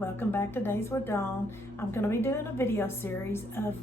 welcome back to Days with Dawn. I'm going to be doing a video series of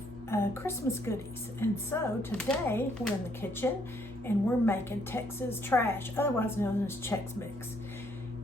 Christmas goodies, and so today we're in the kitchen and we're making Texas Trash, otherwise known as Chex Mix.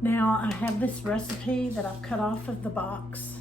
Now I have this recipe that I've cut off of the box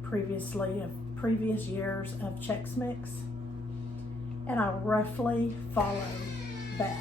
previously of previous years of Chex Mix, and I roughly follow that.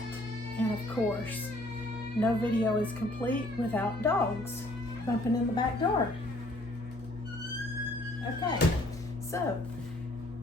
And of course, no video is complete without dogs bumping in the back door. Okay, so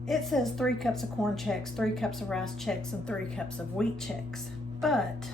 it says 3 cups of corn Chex, 3 cups of rice Chex, and 3 cups of wheat Chex. But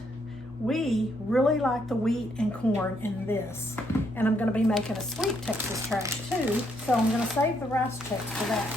we really like the wheat and corn in this. And I'm gonna be making a sweet Texas Trash too, so I'm gonna save the rice Chex for that.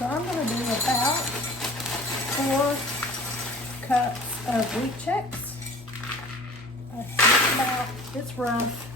So I'm gonna do about 4 cups of wheat Chex. It's rough.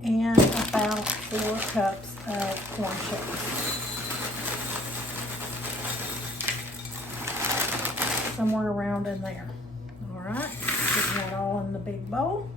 And about 4 cups of corn Chex. Somewhere around in there. All right, put that all in the big bowl.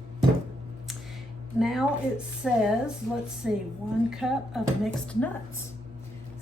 Now it says, let's see, 1 cup of mixed nuts.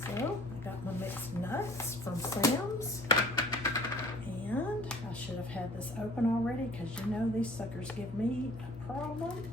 So I got my mixed nuts from Sam's. And I should have had this open already because you know these suckers give me a problem.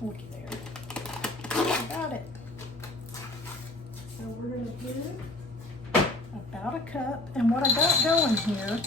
Looky there. I got it. So we're going to do about a cup. And what I got going here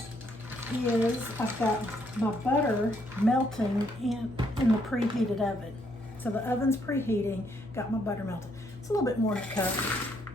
is I've got my butter melting in the preheated oven. So the oven's preheating, got my butter melted. It's a little bit more than a cup.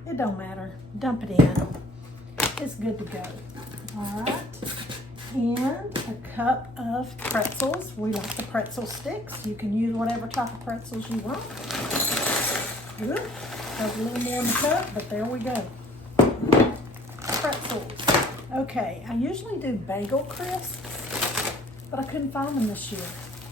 It don't matter. Dump it in. It's good to go. All right. And a cup of pretzels. We like the pretzel sticks. You can use whatever type of pretzels you want. Good. That's a little more in the cup, but there we go. Pretzels. Okay, I usually do bagel crisps, but I couldn't find them this year.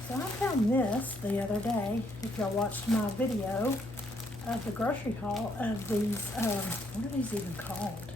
So I found this the other day, if y'all watched my video of the grocery haul of these, what are these even called?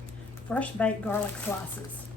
Fresh baked garlic slices.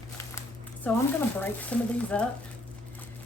So I'm gonna break some of these up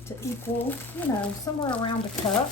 to equal, you know, somewhere around a cup,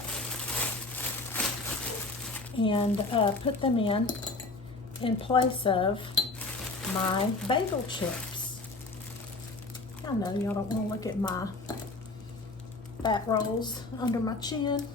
and put them in place of my bagel chips. I know y'all don't want to look at my fat rolls under my chin.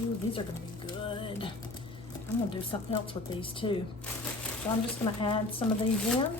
Ooh, these are going to be good. I'm going to do something else with these too. So I'm just going to add some of these in.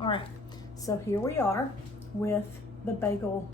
All right, so here we are with the bagel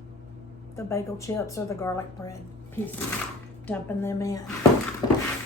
chips or the garlic bread pieces, dumping them in.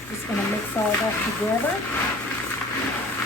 Just going to mix all that together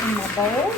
in my bowl.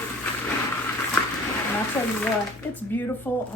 And I'll tell you what, it's beautiful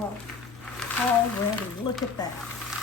already. Look at that.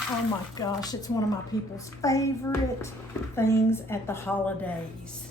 Oh my gosh, it's one of my people's favorite things at the holidays.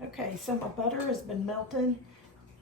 Okay, so my butter has been melted.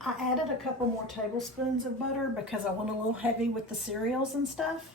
I added a couple more tablespoons of butter because I went a little heavy with the cereals and stuff.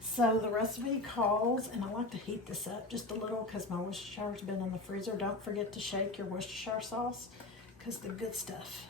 So the recipe calls, and I like to heat this up just a little because my Worcestershire has been in the freezer. Don't forget to shake your Worcestershire sauce because the good stuff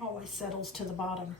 always settles to the bottom.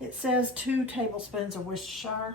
It says 2 tablespoons of Worcestershire.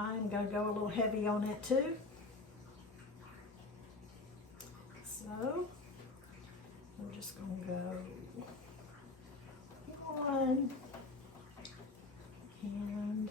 I'm going to go a little heavy on it too. So I'm just going to go 1 and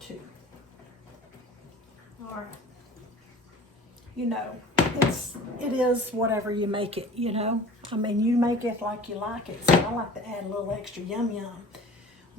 2. All right. You know, it is whatever you make it, you know. I mean, you make it like you like it. So I like to add a little extra yum yum.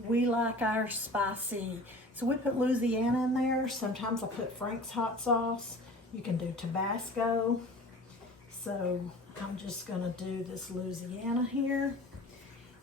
We like ours spicy. So we put Louisiana in there. Sometimes I put Frank's hot sauce. You can do Tabasco. So I'm just gonna do this Louisiana here.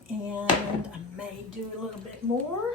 And I may do a little bit more.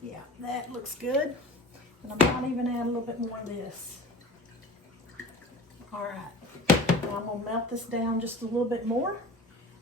Yeah, that looks good. And I might even add a little bit more of this. All right, now I'm gonna melt this down just a little bit more,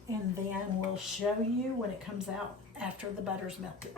and then we'll show you when it comes out after the butter's melted.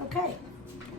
Okay,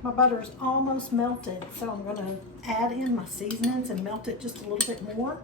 my butter is almost melted, so I'm gonna add in my seasonings and melt it just a little bit more.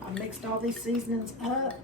I mixed all these seasonings up.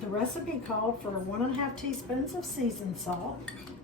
The recipe called for 1½ teaspoons of seasoned salt,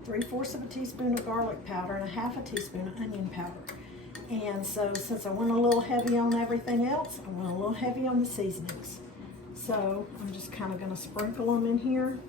3/4 of a teaspoon of garlic powder, and 1/2 teaspoon of onion powder. And so since I went a little heavy on everything else, I went a little heavy on the seasonings. So I'm just kind of gonna sprinkle them in here.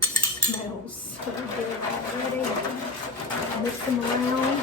Smells so good already. Mix them around.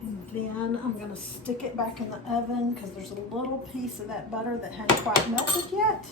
And then I'm going to stick it back in the oven because there's a little piece of that butter that hadn't quite melted yet,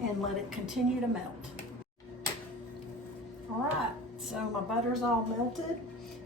and let it continue to melt. All right, so my butter's all melted.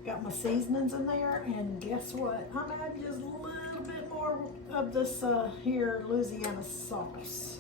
Got my seasonings in there, and guess what? I'm gonna add just a little bit more of this here Louisiana sauce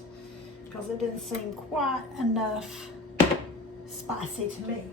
because it didn't seem quite enough spicy to me.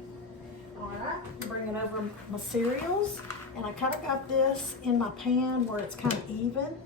All right, bring it over my cereals, and I kind of got this in my pan where it's kind of even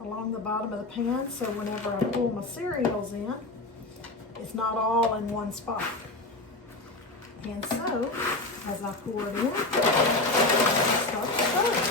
along the bottom of the pan, so whenever I pull my cereals in, it's not all in one spot. And so, as I pour it in, I start stirring.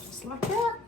Just like that.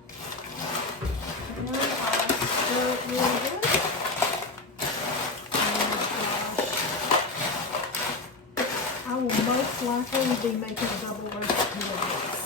And I stir it really good. Oh gosh. I will most likely be making a double recipe of this.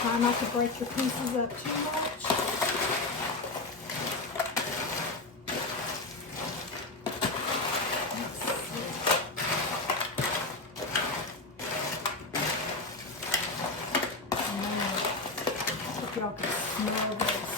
Try not to break your pieces up too much. Y'all can smell this.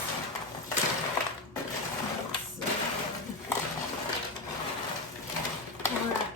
Alright,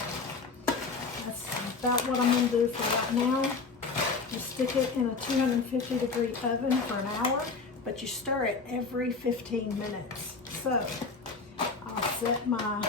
that's about what I'm going to do for right now. Just stick it in a 250-degree oven for an hour, but you stir it every 15 minutes. So, I'll set my,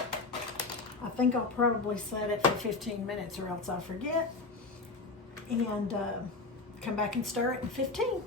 I think I'll probably set it for 15 minutes or else I'll forget. And come back and stir it in 15.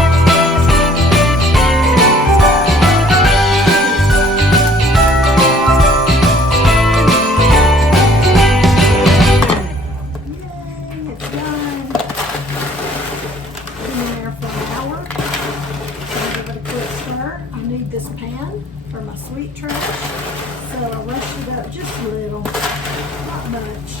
This pan for my sweet trash, so I rushed it up just a little, not much,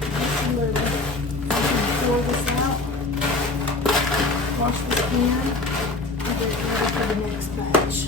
just a little. I'm going to pour this out, wash this pan, and get it ready for the next batch.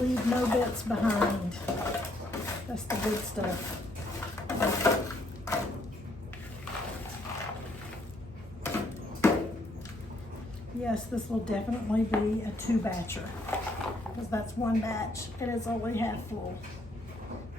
Leave no bits behind. That's the good stuff. Yes, this will definitely be a 2-batcher because that's one batch. It is only half full.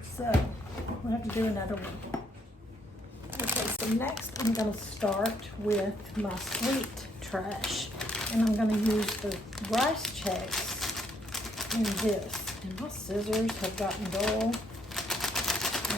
So we'll have to do another one. Okay, so next I'm going to start with my sweet trash, and I'm going to use the rice checks in this. And my scissors have gotten dull.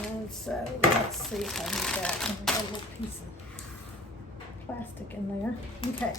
And so let's see if I can get that. I've got a little piece of plastic in there. Okay.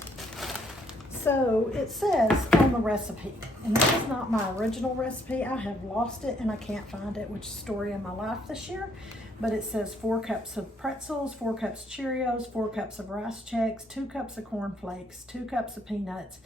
So it says on the recipe, and this is not my original recipe. I have lost it and I can't find it, which is story of my life this year. But it says 4 cups of pretzels, 4 cups Cheerios, 4 cups of rice Chex, 2 cups of corn flakes, 2 cups of peanuts,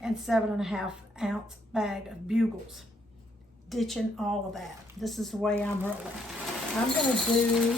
and 7.5 ounce bag of Bugles. Ditching all of that. This is the way I'm rolling. I'm gonna do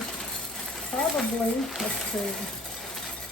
probably, let's see,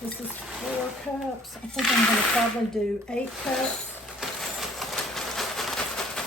this is 4 cups. I think I'm gonna probably do 8 cups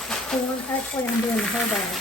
of corn. Actually, I'm doing the whole bag.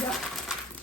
Yep,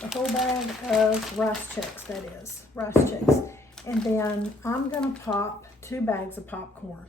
the whole bag of rice Chex, that is, rice Chex. And then I'm gonna pop 2 bags of popcorn.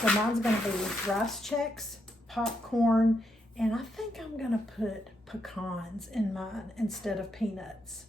So mine's gonna be rice Chex, popcorn, and I think I'm gonna put pecans in mine instead of peanuts.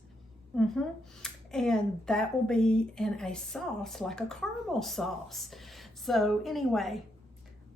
And that will be in a sauce, like a caramel sauce. So anyway,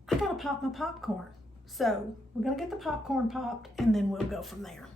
I gotta pop my popcorn. So we're gonna get the popcorn popped and then we'll go from there.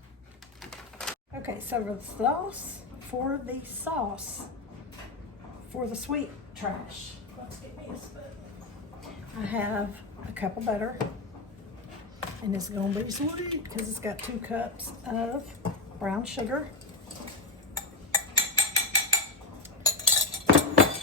Okay, so for the sauce for the sweet trash, let's get me a spoon. I have a cup of butter, and it's gonna be sweet because it's got 2 cups of brown sugar,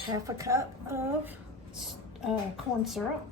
half a cup of corn syrup,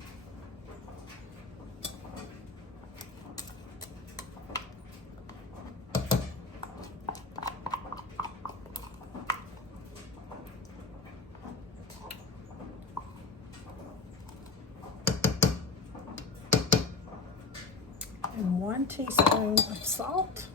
and 1 teaspoon of salt.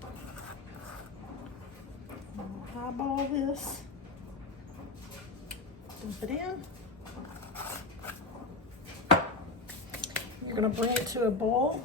I'll eyeball this, dump it in. You're gonna bring it to a boil.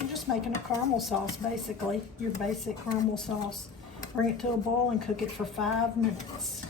You're just making a caramel sauce, basically, your basic caramel sauce. Bring it to a boil and cook it for 5 minutes.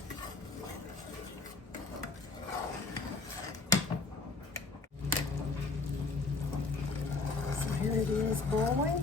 Here it is boiling.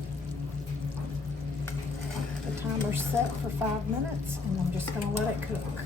The timer's set for 5 minutes, and I'm just gonna let it cook.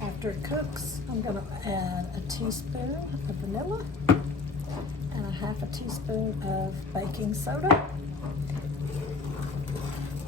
After it cooks, I'm gonna add a teaspoon of vanilla and a half a teaspoon of baking soda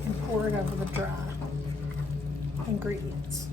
and pour it over the dry ingredients.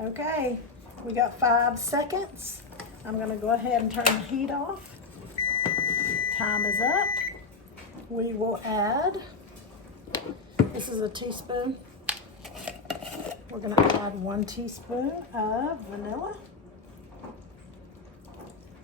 Okay, we got 5 seconds. I'm gonna go ahead and turn the heat off. Time is up. We will add, this is a teaspoon. We're gonna add 1 teaspoon of vanilla.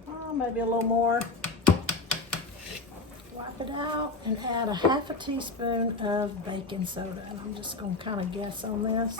Oh, maybe a little more. Wipe it out and add a half a teaspoon of baking soda. And I'm just gonna kind of guess on this.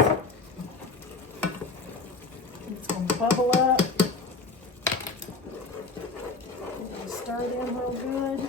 It's gonna bubble up. Stir it in real good.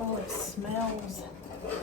Oh, it smells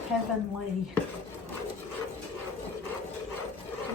heavenly.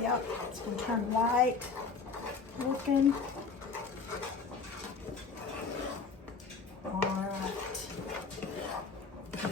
Yep, it's gonna turn white looking. All right.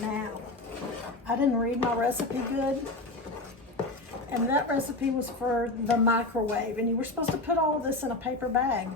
Now, I didn't read my recipe good. And that recipe was for the microwave. And you were supposed to put all of this in a paper bag.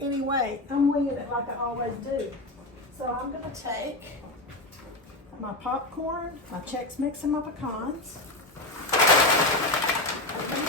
Anyway, I'm winging it like I always do. So I'm gonna take my popcorn, my Chex Mix, and my pecans. Okay.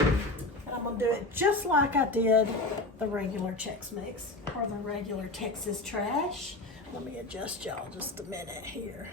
And I'm gonna do it just like I did the regular Chex Mix or the regular Texas Trash. Let me adjust y'all just a minute here.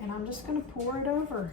And I'm just gonna pour it over.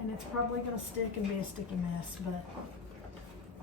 And it's probably gonna stick and be a sticky mess, but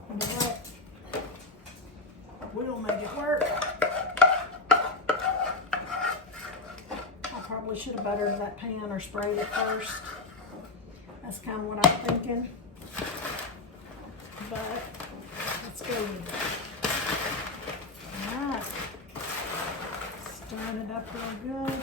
you know what? We'll make it work. I probably should have buttered that pan or sprayed it first. That's kind of what I'm thinking. But let's go with it. All right. Stirring it up real good.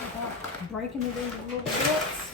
Without breaking it into little bits.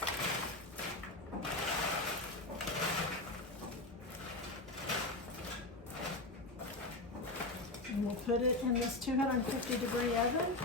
And we'll put it in this 250-degree oven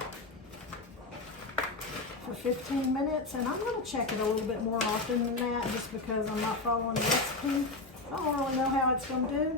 for 15 minutes, and I'm going to check it a little bit more often than that just because I'm not following the recipe. I don't really know how it's going to do,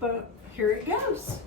but here it goes.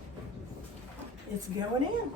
It's going in.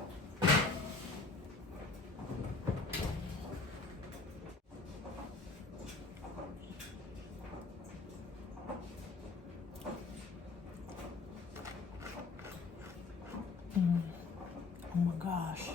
Oh my gosh,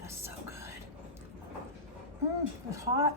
that's so good. It's hot.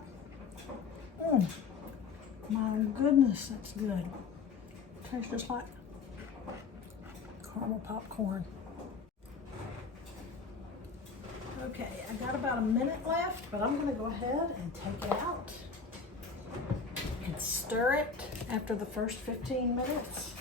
My goodness, that's good. Tastes just like caramel popcorn. Okay, I got about a minute left, but I'm gonna go ahead and take it out and stir it after the first 15 minutes.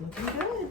Looking good.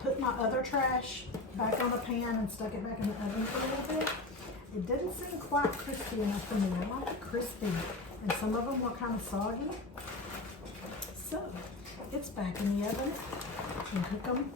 Put my other trash back on the pan and stuck it back in the oven for a little bit. It didn't seem quite crispy enough for me. I like it crispy, and some of them were kind of soggy. So it's back in the oven. You can cook them,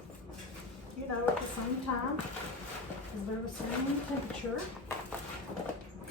you know, at the same time because they're the same temperature.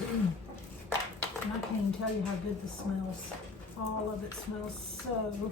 And I can't even tell you how good this smells. All of it smells so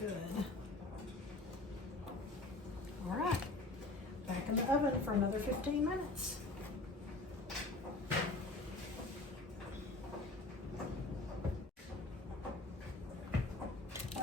good. All right, back in the oven for another 15 minutes.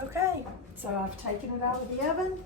Okay, so I've taken it out of the oven,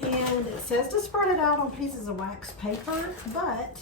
and it says to spread it out on pieces of wax paper, but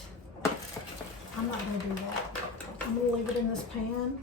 I'm not going to do that. I'm going to leave it in this pan,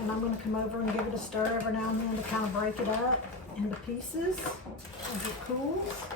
and I'm going to come over and give it a stir every now and then to kind of break it up into pieces as it cools.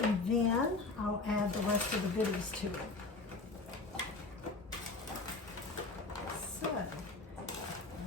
And then I'll add the rest of the goodies to it. So,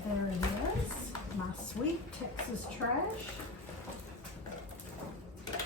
there it is, my sweet Texas trash.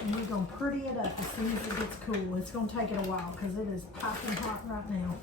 And we're going to pretty it up as soon as it gets cool. It's going to take it a while because it is piping hot right now.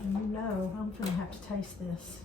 And you know I'm gonna have to taste this.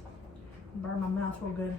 Burn my mouth real good.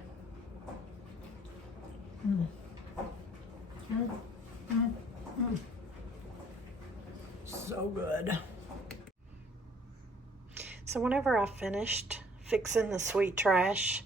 So good. So whenever I finished fixing the sweet trash,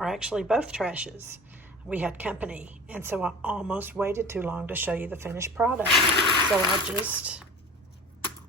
or actually both trashes, we had company, and so I almost waited too long to show you the finished product. So I just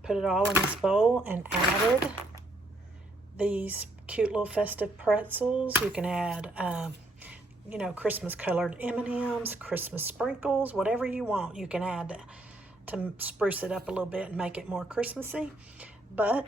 put it all in this bowl and added these cute little festive pretzels. You can add, you know, Christmas colored M&Ms, Christmas sprinkles, whatever you want. You can add to spruce it up a little bit and make it more Christmassy. But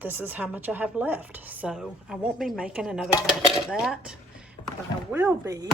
this is how much I have left. So I won't be making another batch of that, but I will be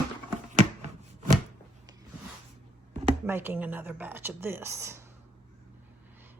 making another batch of this.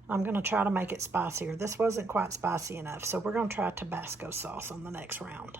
I'm going to try to make it spicier. This wasn't quite spicy enough, so we're going to try Tabasco sauce on the next round.